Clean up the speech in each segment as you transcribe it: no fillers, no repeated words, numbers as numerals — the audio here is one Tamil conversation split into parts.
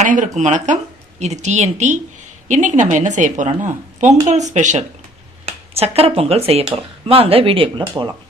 அனைவருக்கும் வணக்கம். இது டிஎன்டி. இன்னைக்கு நம்ம என்ன செய்ய போறோம்னா பொங்கல் ஸ்பெஷல் சக்கரை பொங்கல் செய்ய போறோம். வாங்க வீடியோக்குள்ள போலாம்.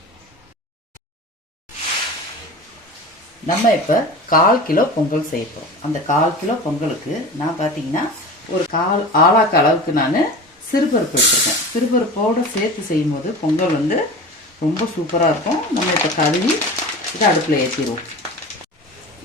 நம்ம இப்ப 1/4 கிலோ பொங்கல் செய்ய போறோம். அந்த 1/4 கிலோ பொங்கலுக்கு நான் பாத்தீங்கன்னா ஒரு 1/4 ஆளாக்கு அளவுக்கு நான் சிறுபருப்பு எடுத்துருக்கேன். சிறுபருப்போட சேர்த்து செய்யும் போது பொங்கல் ரொம்ப சூப்பரா இருக்கும். நம்ம இப்ப கழுவி இதை அடுப்புல ஏற்றிடுவோம்.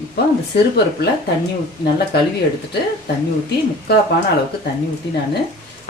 இப்போ அந்த சிறுபருப்பில் தண்ணி ஊற்றி நல்லா கழுவி எடுத்துட்டு தண்ணி ஊற்றி 3/4 பானை அளவுக்கு தண்ணி ஊற்றி நான்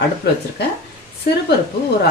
அடுப்பில் வச்சுருக்கேன். சிறுபருப்பு ஒரு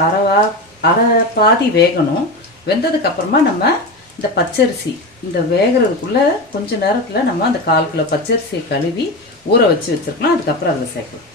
அரை பாதி வேகணும். வெந்ததுக்கு அப்புறமா நம்ம இந்த பச்சரிசி இந்த வேகிறதுக்குள்ள கொஞ்ச நேரத்தில் நம்ம அந்த 1/4 கிலோ பச்சரிசியை கழுவி ஊற வச்சு வச்சிருக்கலாம். அதுக்கப்புறம் அதில் சேர்க்கலாம்.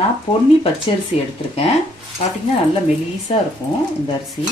நான் பொன்னி பச்சரிசி எடுத்திருக்கேன். பார்த்தீங்கன்னா நல்லா மெலிசாக இருக்கும் இந்த அரிசி.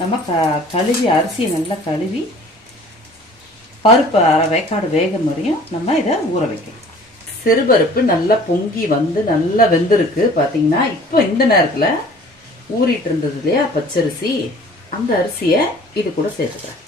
நம்ம கழுவி அரிசியை நல்லா கழுவி பருப்பு அரை வேக்காடு வேகம் வரையும் நம்ம இதை ஊற வைக்கணும். சிறுபருப்பு நல்லா பொங்கி வந்து நல்லா வெந்திருக்கு. பார்த்தீங்கன்னா இப்போ இந்த நேரத்தில் ஊறிட்டு இருந்தது இல்லையா பச்சரிசி, அந்த அரிசியை இது கூட சேர்த்துக்கிறேன்.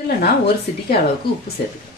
இதில் நான் ஒரு சிட்டிக்கு அளவுக்கு உப்பு சேர்த்துக்கிறேன்.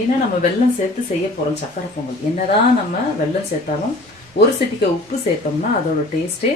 ஏன்னா நம்ம வெல்லம் சேர்த்து செய்ய போகிறோம் சக்கரை பொங்கல். என்னதான் நம்ம வெல்லம் சேர்த்தாலும் ஒரு சிட்டிக்கு உப்பு சேர்த்தோம்னா அதோட டேஸ்ட்டே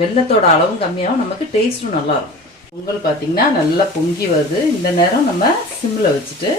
வெல்லத்தோட அளவும் கம்மியாகவும் நமக்கு டேஸ்ட்டும் நல்லா இருக்கும். பொங்கல் பார்த்தீங்கன்னா நல்லா பொங்கி வருது. இந்த நேரம் நம்ம சிம்மில் வச்சுட்டு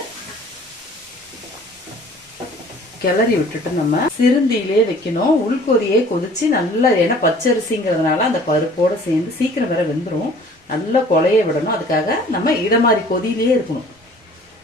கிளறி விட்டுட்டு நம்ம சிறுந்தியிலே வைக்கணும். உள்கொதியே கொதிச்சு நல்லா, ஏன்னா பச்சரிசிங்கிறதுனால அந்த பருப்போட சேர்ந்து சீக்கிரம் வேற வெந்துடும். நல்லா கொலைய விடணும். அதுக்காக நம்ம இதை மாதிரி கொதியிலேயே இருக்கணும்.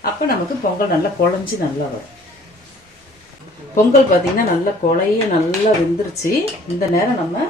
அப்ப நமக்கு பொங்கல் நல்லா குழஞ்சி நல்லா வரும். பொங்கல் பார்த்தீங்கன்னா நல்லா கொலைய நல்லா வெந்துருச்சு. இந்த நேரம் நம்ம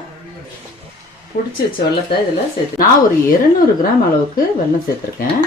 பிடிச்சி வச்ச வெள்ளத்தை இதுல சேர்த்து நான் ஒரு 200 கிராம் அளவுக்கு வெல்லம் சேர்த்திருக்கேன்.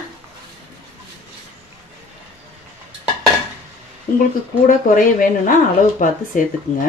உங்களுக்கு கூட குறைய வேணும்னா அளவு பார்த்து சேர்த்துக்குங்க.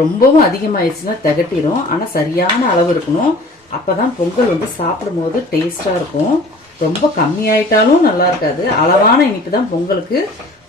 ரொம்பவும் அதிகமாயிடுச்சுன்னா திகட்டிடும். ஆனா சரியான அளவு இருக்கணும். அப்பதான் பொங்கல் சாப்பிடும் போது டேஸ்டா இருக்கும். ரொம்ப கம்மியாயிட்டாலும் நல்லா இருக்காது. அளவான இனிப்பு தான் பொங்கலுக்கு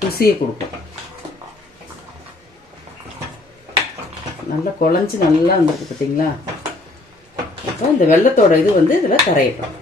ருசியை கொடுக்கும். நல்லா குழஞ்சு நல்லா வந்திருக்கு பார்த்தீங்களா. இப்போ இந்த வெள்ளத்தோட இது இதுல கரையட்டும்.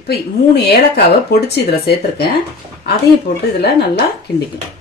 இப்போ 3 ஏலக்காவை பொடிச்சு இதுல சேர்த்திருக்கேன். அதையும் போட்டு இதுல நல்லா கிண்டிக்கணும்.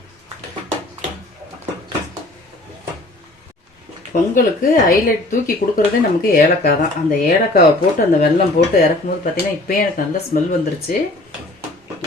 பொங்கலுக்கு ஹைலைட் தூக்கி கொடுக்கறதே நமக்கு ஏலக்காய் தான். அந்த ஏலக்காவை போட்டு அந்த வெல்லம் போட்டு இறக்கும் போது பார்த்தீங்கன்னா இப்போ எனக்கு நல்ல ஸ்மெல் வந்துருச்சு.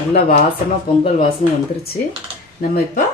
நல்லா வாசமா பொங்கல் வாசனை வந்துருச்சு. நம்ம இப்போ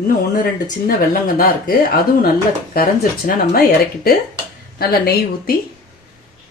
இன்னும் 1-2 சின்ன வெல்லங்க தான் இருக்கு. அதுவும் நல்லா கரைஞ்சிருச்சுன்னா நம்ம இறக்கிட்டு நல்லா நெய் ஊற்றி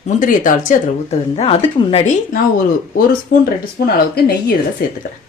முந்திரியை தாளிச்சு அதில் ஊற்ற வேண்டாம். அதுக்கு முன்னாடி நான் ஒரு ஸ்பூன் 2 ஸ்பூன் அளவுக்கு நெய் இதில் சேர்த்துக்கிறேன்.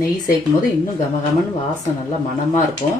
நெய் சேர்க்கும் போது இன்னும் கமகமன்னு வாசம் நல்லா மணமா இருக்கும்.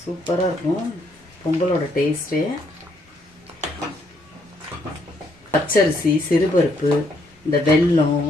சூப்பரா இருக்கும் பொங்கலோட டேஸ்டே. பச்சரிசி, சிறுபருப்பு, இந்த வெல்லம்,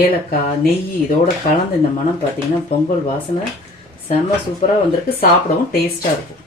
ஏலக்காய், நெய் இதோட கலந்து இந்த மனம் பார்த்தீங்கன்னா பொங்கல் வாசனை செம்ம சூப்பரா வந்திருக்கு. சாப்பிடவும் டேஸ்டா இருக்கும்.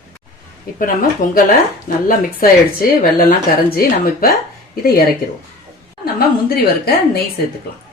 இப்ப நம்ம பொங்கலை நல்லா மிக்ஸ் ஆயிடுச்சு. வெள்ளம்லாம் கரைஞ்சி நம்ம இப்ப இதை இறக்கிடுவோம். நம்ம முந்திரி வறுக்க நெய் சேர்த்துக்கலாம்.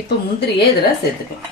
இப்ப முந்திரியை இதுல சேர்த்துக்கலாம்.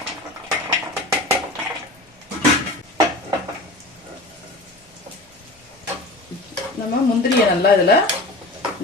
நம்ம முந்திரியை நல்லா இதுல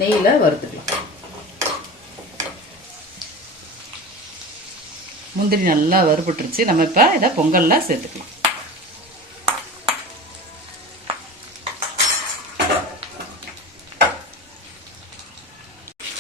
நெய்யில வறுத்துக்கலாம். முந்திரி நல்லா வறுபட்டுருச்சு. நம்ம இப்ப இதை பொங்கல்ல சேர்த்துக்கலாம்.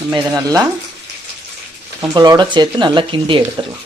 நம்ம இதை நல்லா பொங்கலோட சேர்த்து நல்லா கிண்டி எடுத்துடலாம்.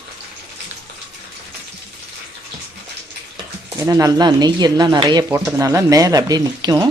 ஏன்னா நல்லா நெய்யெல்லாம் நிறைய போட்டதுனால மேலே அப்படியே நிற்கும்.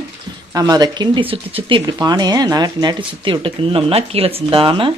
நம்ம அதை கிண்டி சுற்றி சுற்றி இப்படி பானையை நாட்டி நாட்டி சுற்றி விட்டு கிண்ணோம்னா கீழே சிந்தாமல்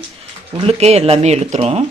உள்ளுக்கே எல்லாமே இழுத்துரும்.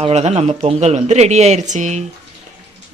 அவ்வளோதான், நம்ம பொங்கல் வந்து ரெடி ஆயிடுச்சு.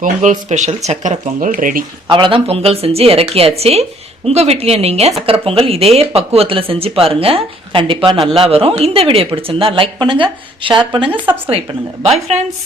பொங்கல் ஸ்பெஷல் சக்கரை பொங்கல் ரெடி. அவ்வளோதான், பொங்கல் செஞ்சு இறக்கியாச்சு. உங்கள் வீட்லேயும் நீங்கள் சக்கரை பொங்கல் இதே பக்குவத்தில் செஞ்சு பாருங்கள், கண்டிப்பாக நல்லா வரும். இந்த வீடியோ பிடிச்சிருந்தா லைக் பண்ணுங்கள், ஷேர் பண்ணுங்கள், சப்ஸ்கிரைப் பண்ணுங்கள். Bye friends.